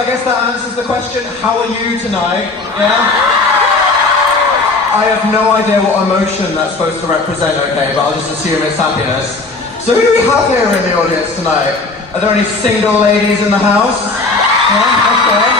I guess that answers the question. How are you tonight? Yeah? I have no idea what emotion that's supposed to represent, okay, but I'll just assume it's happiness. So who do we have here in the audience tonight? Are there any single ladies in the house? Yeah, okay.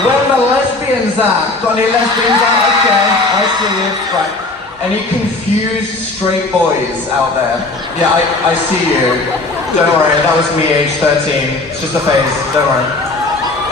Where are the lesbians at? Got any lesbians out? Okay, I see you. Right. Any confused straight boys out there? Yeah, I see you. Don't worry, that was me, age 13. It's just a phase, don't worry.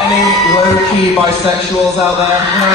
Any low-key bisexuals out there? No.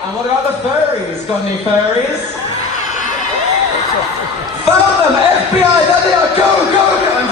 And what about the furries? Got any furries? Found them! FBI! There they are! Go! Go! I'm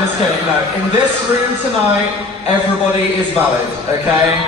just kidding. No. In this room tonight, everybody is valid, okay?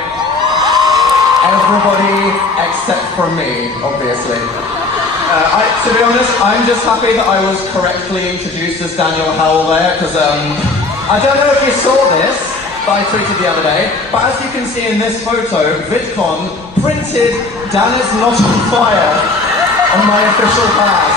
Everybody except for me, obviously. To be honest, I'm just happy that I was correctly introduced as Daniel Howell there, because I don't know if you saw this, that I tweeted the other day, but as you can see in this photo, Vidcon printed "Dan is not on fire" on my official pass.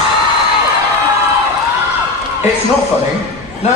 It's not funny. No.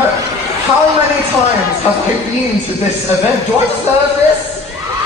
How many times have I been to this event? Do I deserve this?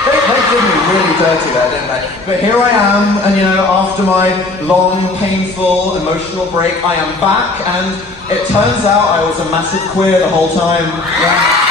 They did me really dirty there, didn't they? But here I am, and after my long, painful, emotional break, I am back, and it turns out I was a massive queer the whole time. Yeah.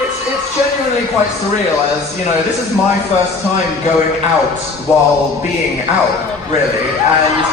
It's genuinely quite surreal, as this is my first time going out while being out, really, and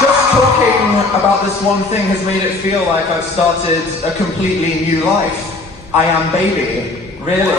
just talking about this one thing has made it feel like I've started a completely new life. I am baby, really.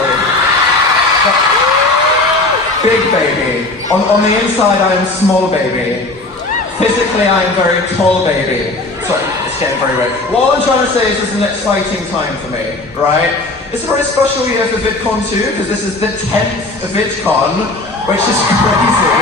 But big baby. On the inside I am small baby. Physically I am very tall baby. Sorry, it's getting very weird. What I'm trying to say is this is an exciting time for me, right? It's a very special year for Vidcon too, because this is the 10th Vidcon, which is crazy.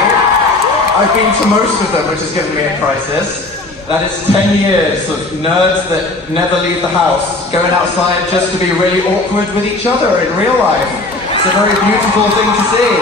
I've been to most of them, which has given me a crisis. That is 10 years of nerds that never leave the house, going outside just to be really awkward with each other in real life. It's a very beautiful thing to see.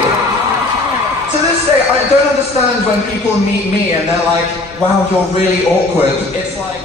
To this day, I don't understand when people meet me and they're like, wow, you're really awkward. It's like,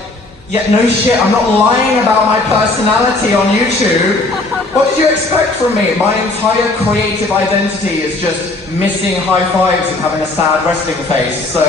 yeah, no shit, I'm not lying about my personality on YouTube. What did you expect from me? My entire creative identity is just missing high fives and having a sad resting face. So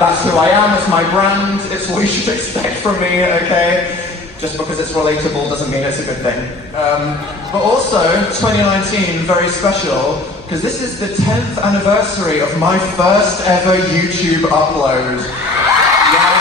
that's who I am, it's my brand, it's what you should expect from me, okay? Just because it's relatable doesn't mean it's a good thing. But also, 2019, very special, because this is the 10th anniversary of my first ever YouTube upload. Yes,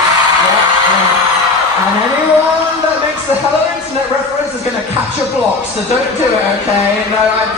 and anyone that makes the Hello Internet reference is gonna catch a block, so don't do it, okay? No, what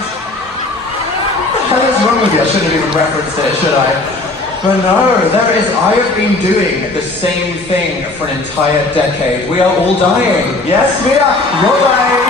the hell is wrong with you? I shouldn't have even referenced it, should I? But no, I have been doing the same thing for an entire decade. We are all dying. Yes, we are. You're dying.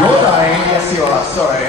You're dying. Yes, you are. Sorry.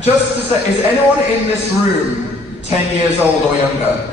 Just to say, is anyone in this room 10 years old or younger?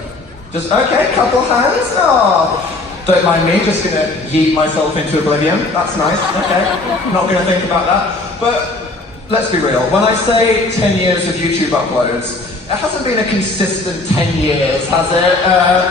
Okay, couple hands. Oh, don't mind me, just gonna yeet myself into oblivion. That's nice. Okay, not gonna think about that. But let's be real. When I say 10 years of YouTube uploads, it hasn't been a consistent 10 years, has it?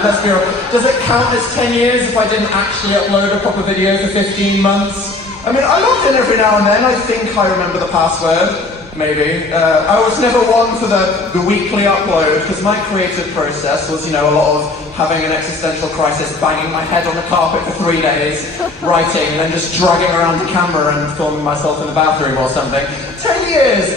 Let's be real. Does it count as 10 years if I didn't actually upload a proper video for 15 months? I mean, I log in every now and then. I think I remember the password. Maybe. I was never one for the weekly upload, because my creative process was, a lot of having an existential crisis, banging my head on the carpet for 3 days, writing, and then just dragging around the camera and filming myself in the bathroom or something. 10 years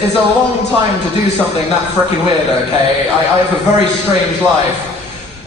is a long time to do something that freaking weird, okay? I have a very strange life.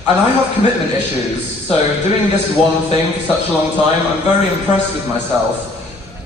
And I have commitment issues, so doing this one thing for such a long time, I'm very impressed with myself.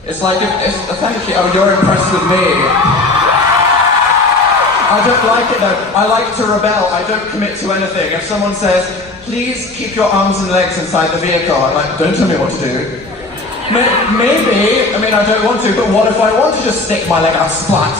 It's like, thank you, oh, you're impressed with me. I don't like it though. I like to rebel. I don't commit to anything. If someone says, please keep your arms and legs inside the vehicle, I'm like, don't tell me what to do. Maybe, I don't want to, but what if I want to just stick my leg out, splat?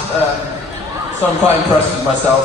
So I'm quite impressed with myself.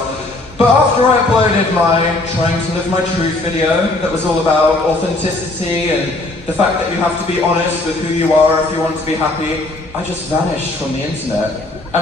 But after I uploaded my Trying to Live My Truth video, that was all about authenticity and the fact that you have to be honest with who you are if you want to be happy, I just vanished from the internet.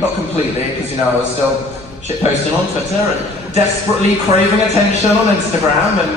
Not completely, because I was still shitposting on Twitter and desperately craving attention on Instagram and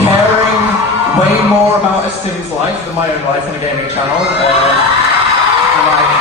caring way more about a Sim's life than my own life on a gaming channel. Like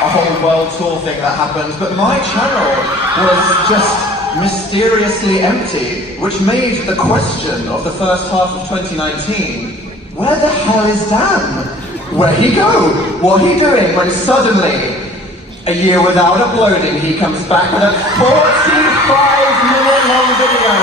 a whole world tour thing that happened. But my channel was just mysteriously empty, which made the question of the first half of 2019, where the hell is Dan? Where'd he go? What he doing when suddenly, a year without uploading, he comes back with a 45-minute long video?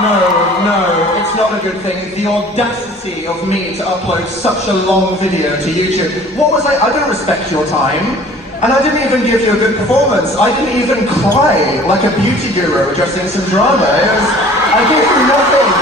No, it's not a good thing. The audacity of me to upload such a long video to YouTube. What was I don't respect your time. And I didn't even give you a good performance. I didn't even cry like a beauty guru addressing some drama. I gave you nothing.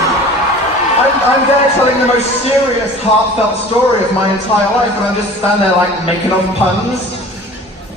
I'm there telling the most serious, heartfelt story of my entire life, and I'm just standing there like making off puns.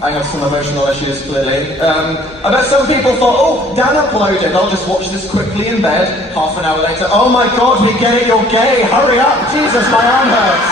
I have some emotional issues, clearly. I bet some people thought, oh, Dan uploaded, I'll just watch this quickly in bed. Half an hour later, oh my God, we get it, you're gay, hurry up, Jesus, my arm hurts.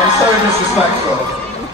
I'm so disrespectful.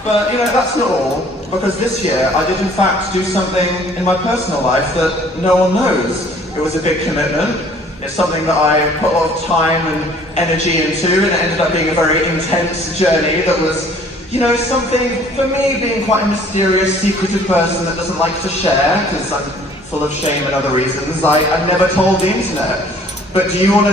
But, you know, that's not all, because this year I did in fact do something in my personal life that no one knows. It was a big commitment. It's something that I put a lot of time and energy into, and it ended up being a very intense journey that was, you know, something, for me, being quite a mysterious, secretive person that doesn't like to share, because I'm full of shame and other reasons, I never told the internet. But do you want to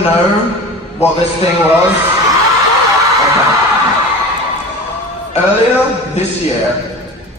know what this thing was? Okay. Earlier this year,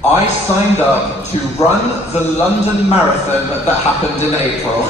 I signed up to run the London Marathon that happened in April.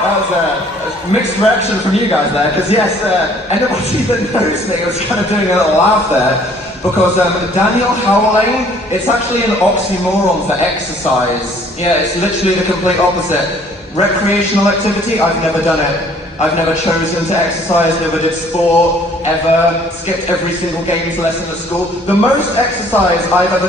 That was a mixed reaction from you guys there, because yes, anybody that knows me was kind of doing a little laugh there, because Daniel Howling, it's actually an oxymoron for exercise. Yeah, it's literally the complete opposite. Recreational activity, I've never done it. I've never chosen to exercise, never did sport, ever, skipped every single games lesson at school. The most exercise I've ever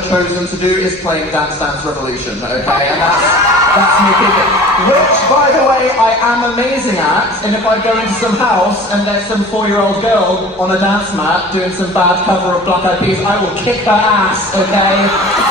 chosen to do is playing Dance Dance Revolution, okay? And that's me keeping. Which, by the way, I am amazing at, and if I go into some house and there's some 4-year-old girl on a dance mat doing some bad cover of Black Eyed Peas, I will kick her ass, okay?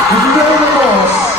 With no remorse.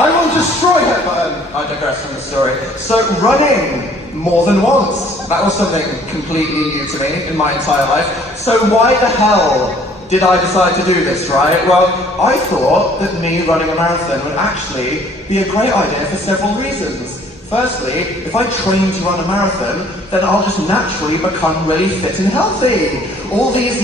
I will destroy her, but I digress from the story. So running more than once, that was something completely new to me in my entire life. So why the hell did I decide to do this, right? Well, I thought that me running a marathon would actually be a great idea for several reasons. Firstly, if I train to run a marathon, then I'll just naturally become really fit and healthy. All these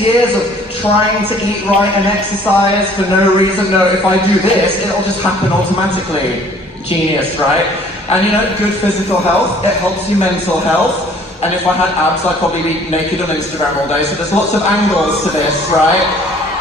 years of trying to eat right and exercise for no reason, no, if I do this, it'll just happen automatically. Genius, right? And you know, good physical health, it helps you mental health. And if I had abs, I'd probably be naked on Instagram all day, so there's lots of angles to this, right?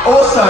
Also,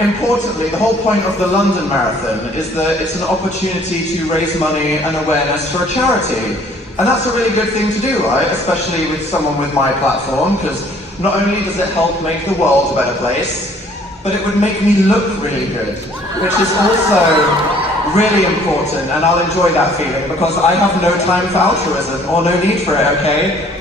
importantly, the whole point of the London Marathon is that it's an opportunity to raise money and awareness for a charity. And that's a really good thing to do, right? Especially with someone with my platform, because not only does it help make the world a better place, but it would make me look really good, which is also really important, and I'll enjoy that feeling because I have no time for altruism, or no need for it, okay?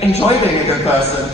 Enjoy being a good person.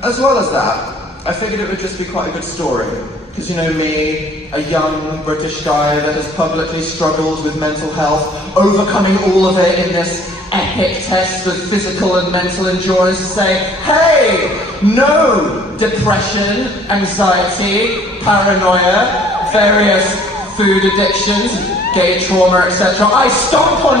As well as that, I figured it would just be quite a good story. Because you know me, a young British guy that has publicly struggled with mental health, overcoming all of it in this epic test of physical and mental endurance to say, hey, no depression, anxiety, paranoia, various food addictions, gay trauma, etc. I stomp on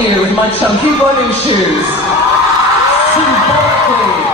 you with my chunky running shoes. Symbolically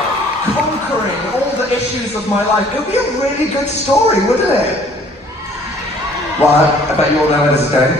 conquering all the issues of my life. It would be a really good story, wouldn't it? Well, I bet you all know where this is going.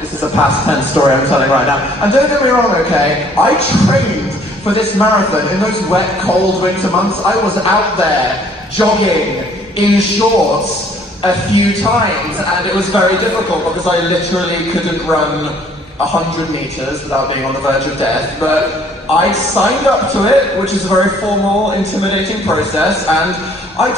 This is a past tense story I'm telling right now. And don't get me wrong, okay? I trained for this marathon in those wet, cold winter months. I was out there jogging in shorts a few times, and it was very difficult because I literally couldn't run 100 meters without being on the verge of death, but I signed up to it, which is a very formal, intimidating process, and I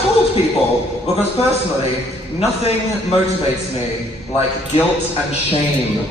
told people, because personally, nothing motivates me like guilt and shame.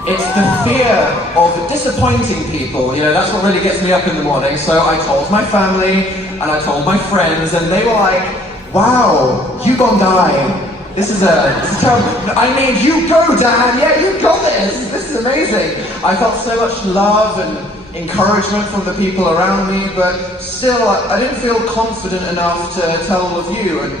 It's the fear of disappointing people, you know, that's what really gets me up in the morning. So I told my family, and I told my friends, and they were like, wow, you gon' die. This is terrible. I mean, you go, Dad. Yeah, you got this. This is amazing. I felt so much love and encouragement from the people around me, but still, I didn't feel confident enough to tell all of you and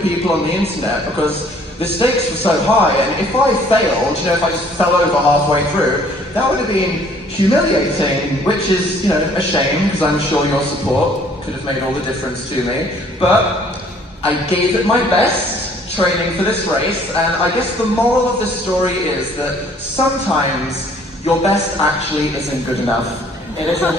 people on the internet because the stakes were so high, and if I failed, if I just fell over halfway through, that would have been humiliating, which is, a shame, because I'm sure your support could have made all the difference to me. But I gave it my best training for this race, and I guess the moral of this story is that sometimes your best actually isn't good enough. It isn't.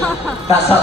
That's how.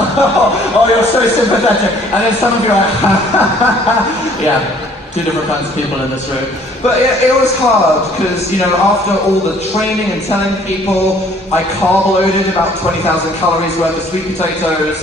Oh, you're so sympathetic. And then some of you are like, yeah. Two different kinds of people in this room. But it was hard because, after all the training and telling people, I carb loaded about 20,000 calories worth of sweet potatoes.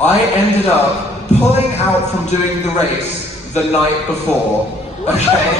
I ended up pulling out from doing the race the night before. Okay?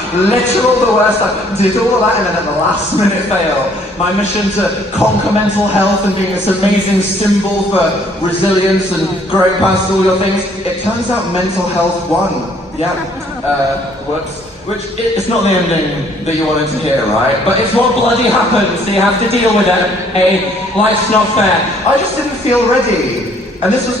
Literal the worst. I did all of that and then at the last minute fail. My mission to conquer mental health and being this amazing symbol for resilience and growing past all your things. It turns out mental health won. Yeah, whoops. Which, it's not the ending that you wanted to hear, right? But it's what bloody happened, so you have to deal with it. Hey, life's not fair. I just didn't feel ready. And this was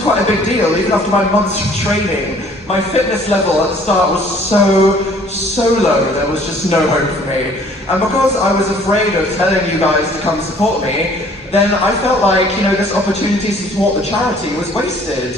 quite a big deal, even after my months of training. My fitness level at the start was so low, there was just no hope for me. And because I was afraid of telling you guys to come support me, then I felt like, this opportunity to support the charity was wasted.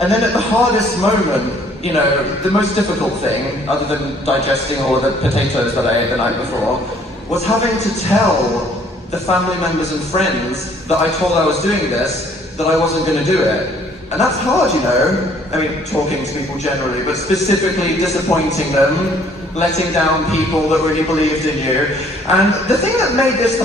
And then at the hardest moment, the most difficult thing, other than digesting all of the potatoes that I ate the night before, was having to tell the family members and friends that I told I was doing this, that I wasn't going to do it. And that's hard, I mean, talking to people generally, but specifically disappointing them, letting down people that really believed in you. And the thing that made this the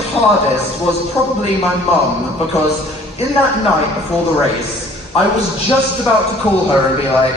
hardest was probably my mum, because in that night before the race, I was just about to call her and be like,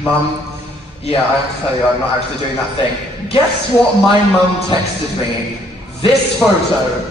Mum, yeah, I have to tell you, I'm not actually doing that thing. Guess what my mum texted me? This photo.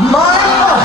My mum!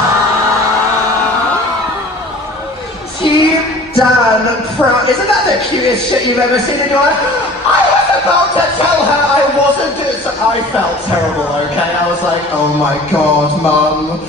Team Dan Proud. Isn't that the cutest shit you've ever seen in your life? I was about to tell her I wasn't doing so. I felt terrible, okay? I was like, oh my God, Mum.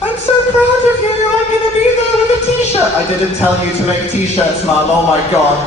I'm so proud of you, I'm gonna be there with a t-shirt. I didn't tell you to make t-shirts, Mum, oh my God.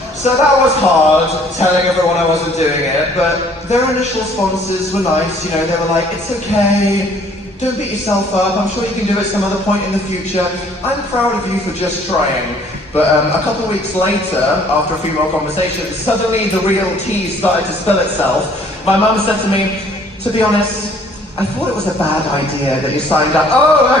So that was hard, telling everyone I wasn't doing it, but their initial responses were nice, they were like, it's okay, don't beat yourself up, I'm sure you can do it some other point in the future. I'm proud of you for just trying. But a couple of weeks later, after a few more conversations, suddenly the real tea started to spill itself. My mum said to me, to be honest, I thought it was a bad idea that you signed up. Oh,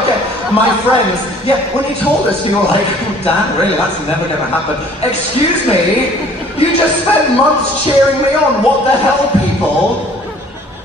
okay. My friends, yeah, when you told us, you were like, oh, Dan, really, that's never going to happen. Excuse me, you just spent months cheering me on. What the hell, people?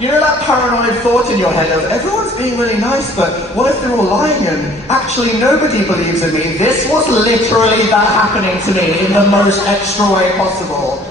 That paranoid thought in your head of, everyone's being really nice, but what if they're all lying and actually nobody believes in me? This was literally that happening to me in the most extra way possible.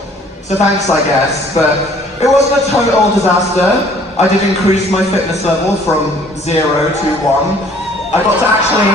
So thanks, I guess, but it wasn't a total disaster. I did increase my fitness level from 0 to 1. I got to actually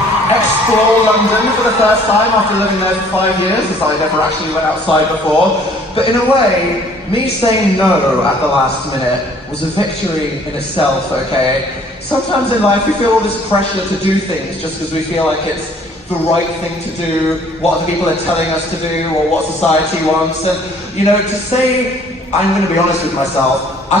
explore London for the first time after living there for 5 years, as I never actually went outside before. But in a way, me saying no at the last minute was a victory in itself, okay? Sometimes in life we feel all this pressure to do things just because we feel like it's the right thing to do, what other people are telling us to do, or what society wants. And, to say, I'm going to be honest with myself, I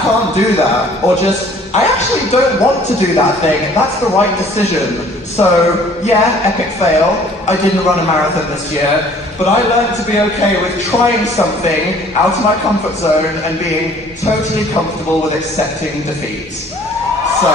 can't do that, or just, I actually don't want to do that thing, that's the right decision. So, yeah, epic fail. I didn't run a marathon this year, but I learned to be okay with trying something out of my comfort zone and being totally comfortable with accepting defeat. So,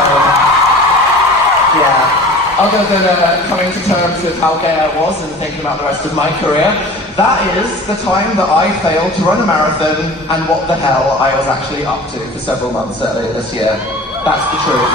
yeah. Other than coming to terms with how gay I was and thinking about the rest of my career, that is the time that I failed to run a marathon and what the hell I was actually up to for several months earlier this year. That's the truth.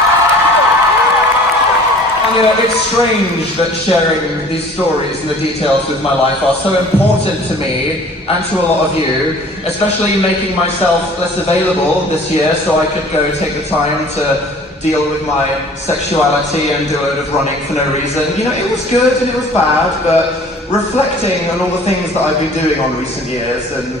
And it's strange that sharing these stories and the details with my life are so important to me and to a lot of you, especially making myself less available this year so I could go take the time to deal with my sexuality and do a load of running for no reason. It was good and it was bad, but reflecting on all the things that I've been doing on recent years and,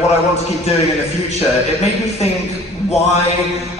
what I want to keep doing in the future, it made me think, why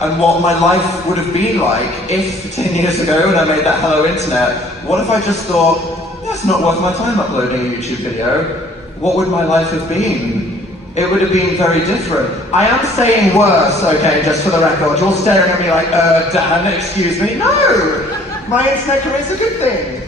and what my life would have been like if 10 years ago when I made that Hello Internet, what if I just thought, yeah, it's not worth my time uploading a YouTube video? What would my life have been? It would have been very different. I am saying worse, okay, just for the record. You're staring at me like, Dan, excuse me. No! My internet career is a good thing.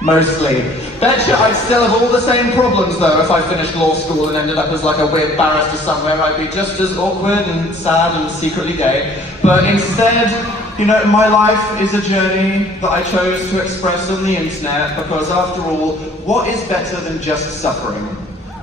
Mostly. Betcha I'd still have all the same problems though if I finished law school and ended up as like a weird barrister somewhere. I'd be just as awkward and sad and secretly gay. But instead, you know, my life is a journey that I chose to express on the internet because after all, what is better than just suffering?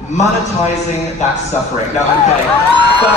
Monetizing that suffering. No, I'm kidding. But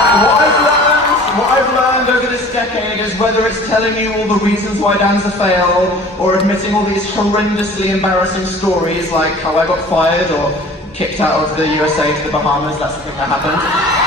what I've learned over this decade is whether it's telling you all the reasons why Dan's a fail, or admitting all these horrendously embarrassing stories like how I got fired or kicked out of the USA to the Bahamas, that's the thing that happened,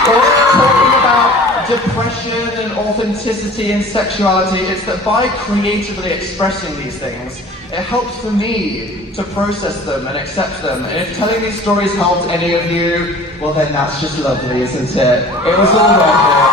or talking about depression and authenticity and sexuality, it's that by creatively expressing these things, it helps for me to process them and accept them. And if telling these stories helped any of you, well then that's just lovely, isn't it? It was all worth it,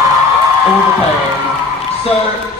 all the pain. So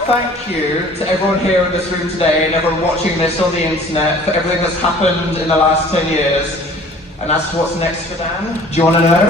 thank you to everyone here in this room today and everyone watching this on the internet for everything that's happened in the last 10 years. And as for what's next for Dan, do you want to know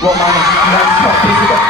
what my next top piece is?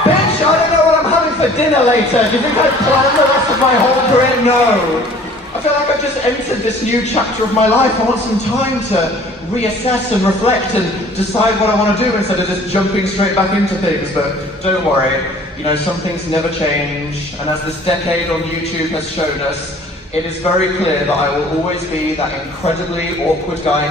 Bitch, I don't know what I'm having for dinner later. Do you think I'd plan the rest of my whole career? No. I feel like I've just entered this new chapter of my life. I want some time to reassess and reflect and decide what I want to do instead of just jumping straight back into things. But don't worry, you know, some things never change. And as this decade on YouTube has shown us, it is very clear that I will always be that incredibly awkward guy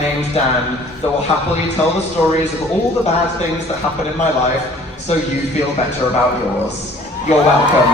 named Dan that will happily tell the stories of all the bad things that happen in my life so you feel better about yours. You're welcome.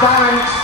Thanks.